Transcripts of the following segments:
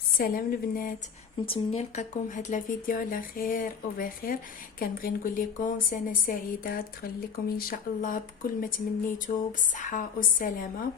سلام البنات، نتمنى نلقاكم هاد الفيديو على خير وبخير. كنبغي نقول لكم سنه سعيده تدخل لكم ان شاء الله بكل ما تمنيتو بالصحه والسلامه.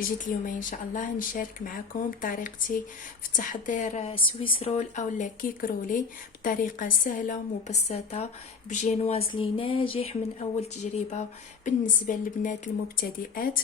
جيت اليوم ان شاء الله نشارك معكم طريقتي في تحضير سويس رول او كيك رولي بطريقه سهله ومبسطه بجينواز لي ناجح من اول تجربه بالنسبه للبنات المبتدئات.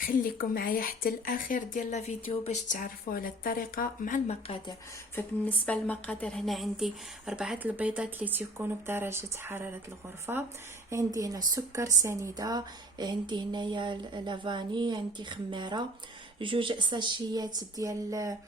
خليكم معايا حتى الاخر ديال الفيديو باش تعرفوا على الطريقه مع المقادير. فبالنسبه للمقادير هنا عندي 4 البيضات اللي تيكونوا بدرجه حراره الغرفه، عندي هنا سكر سنيده، عندي هنايا لافاني، عندي خميره، 2 ساشيات ديال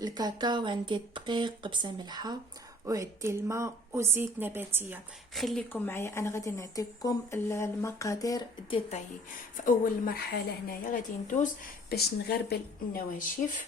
الكاكاو، عندي الدقيق قبصه ملحه، وعندي الماء وزيت نباتيه. خليكم معايا انا غادي نعطيكم المقادير ديتايي. في اول مرحله هنايا غادي ندوز باش نغربل النواشف.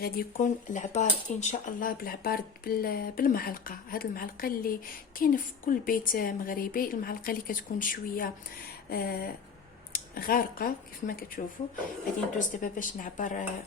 غادي يكون العبار ان شاء الله بالعبار بالمعلقه، هاد المعلقه اللي كاينه في كل بيت مغربي، المعلقه اللي كتكون شويه غارقه كيف ما كتشوفوا. غادي ندوز دابا باش نعبر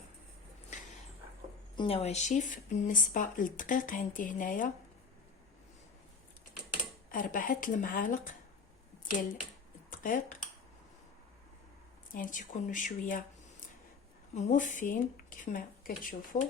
النواشف. بالنسبه للدقيق عندي هنايا 4 المعالق ديال الدقيق، يعني تيكونوا شويه موفين كيف ما كتشوفوا.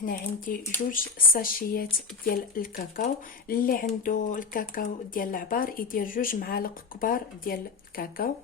هنا عندي 2 ساشيات ديال الكاكاو، اللي عنده الكاكاو ديال العبار يدير 2 معالق كبار ديال الكاكاو،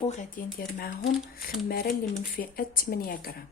وغادي ندير معاهم خماره اللي من فئه 8 غرام.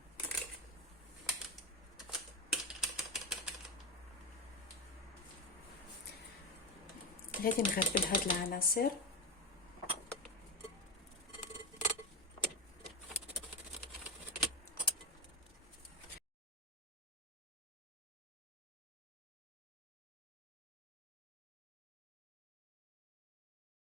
غادي نغربل هاد العناصر.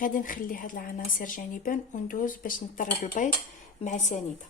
غادي نخلي هاد العناصر جانبا وندوز باش نطرب البيض مع سنيده.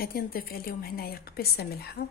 غادي نضيف عليهم هنايا قبيصه ملحه،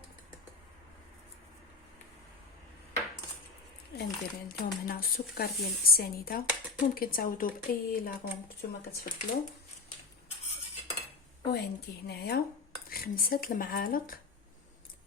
غندير لهم هنا السكر ديال السنيده، ممكن تعوضوا باي لاغون نتوما كتفضلوا، وعندي هنايا 5 المعالق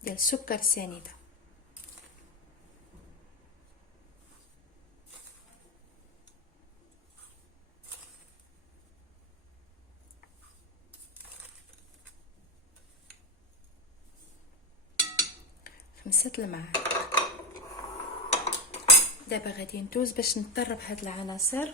ديال السكر السنيده. خمسة المعالق. دابا غادي ندوز باش نطرب هاد العناصر،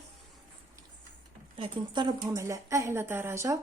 غادي نطربهم على اعلى درجه.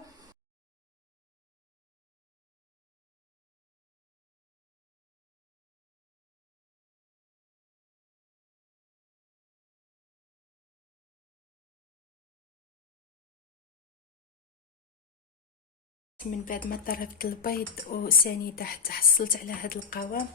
من بعد ما طربت البيض وسنيده حتى حصلت على هاد القوام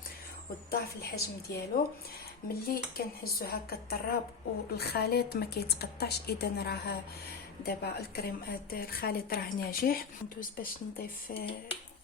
وضاعف الحجم ديالو، ملي كنهزو هكا الطراب والخليط ما كيتقطعش، اذا راه دابا الكريم الخليط راه ناجح. ندوز باش نضيف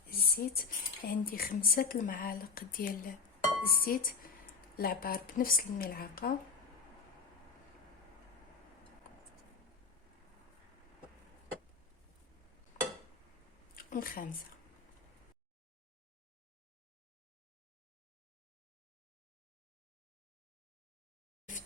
الزيت. عندي 5 المعالق ديال الزيت العبار بنفس الملعقه، و5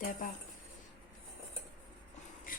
دابا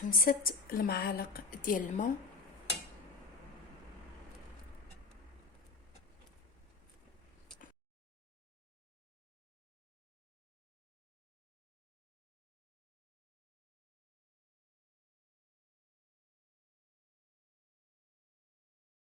5 المعالق ديال الماء،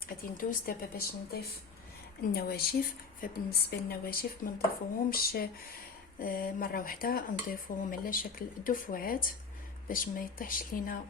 غادي ندوز دابا باش نضيف النواشف. فبالنسبه للنواشف ما نضيفوهمش مره واحده، نضيفوهم على شكل دفعات باش ما يطيحش لينا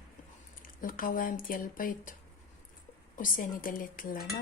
القوام ديال البيض والسنيده اللي طلعنا.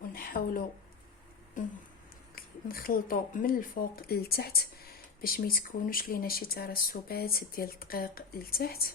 ونحاولوا نخلطوا من الفوق لتحت باش ما يتكونوش لينا شي ترسبات ديال الدقيق لتحت.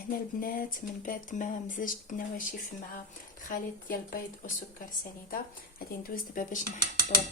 هنا البنات من بعد ما مزجت النواشف مع الخليط ديال البيض وسكر سنيده، غادي ندوز دابا باش نحطو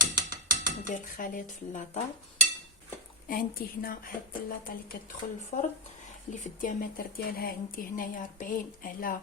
ندير الخليط في اللاطه. عندي هنا هاد اللاطه اللي كتدخل الفرن اللي في الديامتر ديالها عندي هنايا 40 على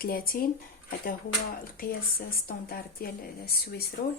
30. هذا هو القياس ستاندار ديال السويس رول.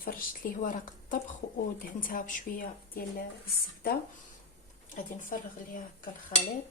فرشت ليه ورق الطبخ ودهنتها بشويه ديال الزبده. غادي نفرغ ليها هكا الخليط.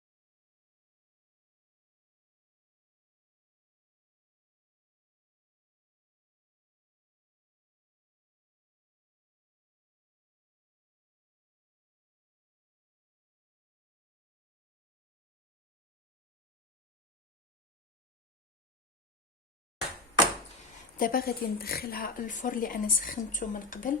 دابا غادي ندخلها الفرن اللي انا سخنته من قبل.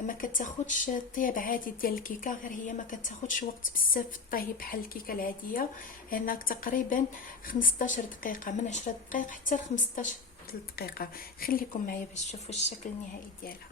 ما كتاخدش الطياب عادي ديال الكيكه، غير هي ما كتاخدش وقت بزاف في الطهي بحال الكيكه العاديه. هناك تقريبا 15 دقيقه، من 10 دقائق حتى ل 15 دقيقه. خليكم معايا باش تشوفوا الشكل النهائي ديالها.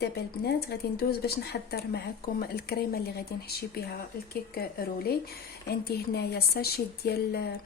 دابا البنات غادي ندوز باش نحضر معكم الكريمه اللي غادي نحشي بها الكيك رولي. عندي هنايا ساشي ديال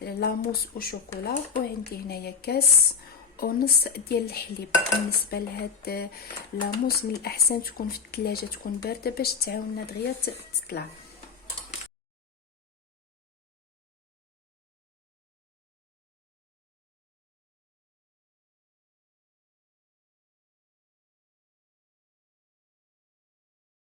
لاموس وشوكولا، وعندي هنايا كاس ونص ديال الحليب. بالنسبه لهاد لاموس من الاحسن تكون في الثلاجه، تكون بارده باش تعاوننا دغيا تطلع.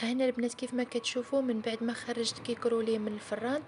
هنا البنات كيف ما كتشوفوا من بعد ما خرجت كيك رولي من الفران،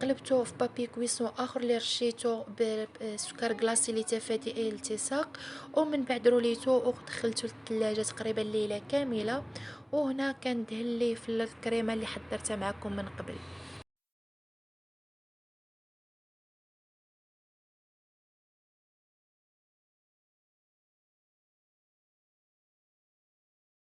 قلبته في بابي كويسون اخر اللي رشيته بسكر كلاصي لتفادي اي التصاق، ومن بعد روليته ودخلته للثلاجه تقريبا ليله كامله. وهنا كندهن ليه في الكريمه اللي حضرتها معكم من قبل.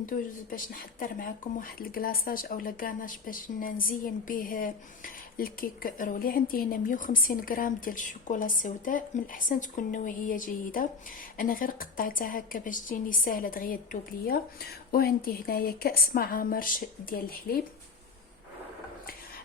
ندوز باش نحضر معكم واحد الكلاصاج او لاكاناش باش نزين به الكيك رولي. عندي هنا 150 غرام ديال الشوكولا السوداء، من الاحسن تكون نوعيه جيده. انا غير قطعتها هكا باش تجيني سهله دغيا تذوب ليا. وعندي هنايا كاس مع مرش ديال الحليب.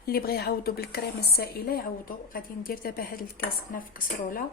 اللي بغى يعوضوا بالكريمه السائله يعوضوا. غادي ندير دابا هذا الكاس هنا في كسروله،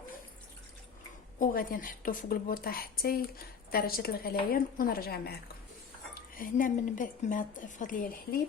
وغادي نحطو فوق البوطه حتى درجه الغليان ونرجع معكم. هنا من بعد ما فاض ليا الحليب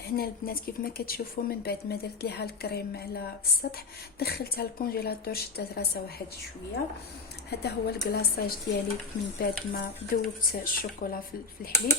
هنا البنات كيف ما كتشوفوا من بعد ما درت ليها الكريم على السطح دخلتها الكونجيلاتور، شدت راسها واحد شويه. هذا هو الكلاصاج ديالي من بعد ما ذوبت الشوكولا في الحليب.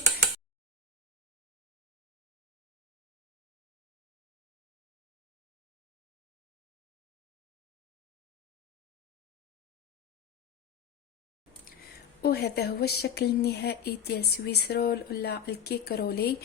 وهذا هو الشكل النهائي ديال سويس رول ولا الكيك رولي.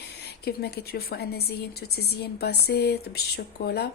كيف ما كتشوفوا انا زينته تزيين بسيط بالشوكولا،